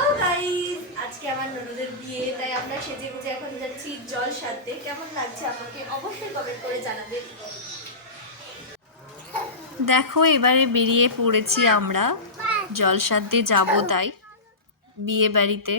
Hello guys, আজকে আমার ননদের বিয়ে, তাই আমরা সেজে গুজে এখন যাচ্ছি জল সারতে। কেমন লাগছে আমাকে অবশ্যই কমেন্ট করে জানাবে। দেখো এবারে বেরিয়ে পড়েছি আমরা, জল সারতে যাবো তাই বিয়ে বাড়িতে।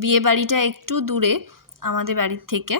বিয়ে বাড়িটা একটু দূরে আমাদের বাড়ির থেকে,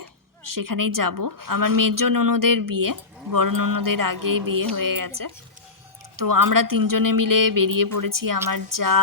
সেখানেই যাব। আমার মেজ ননদের বিয়ে, বড় ননদের আগেই বিয়ে হয়ে গেছে। তো আমরা তিনজনে মিলে বেরিয়ে পড়েছি, আমার যা,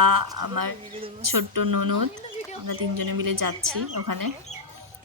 আমার ছোট্ট ননদ, আমরা তিনজনে মিলে যাচ্ছি ওখানে।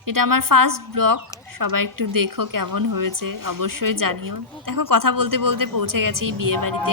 এটা আমার ফার্স্ট ব্লগ, সবাই একটু দেখো কেমন হয়েছে অবশ্যই জানিও। দেখো কথা বলতে বলতে পৌঁছে গেছি বিয়ে বাড়িতে।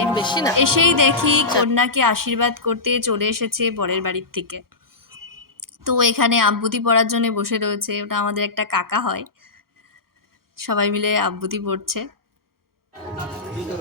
এসেই দেখি কন্যাকে আশীর্বাদ করতে চলে এসেছে বরের বাড়ির থেকে। তো এখানে আব্বুতি পড়ার জন্য বসে রয়েছে, ওটা আমাদের একটা কাকা হয়, সবাই মিলে আব্বুতি পড়ছে।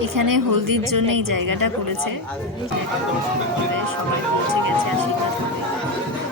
এখানে হলদির জন্য এই জায়গাটা করেছে, সবাই পৌঁছে গেছে আশীর্বাদ করে।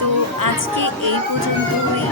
তো আজকে এই পর্যন্তই।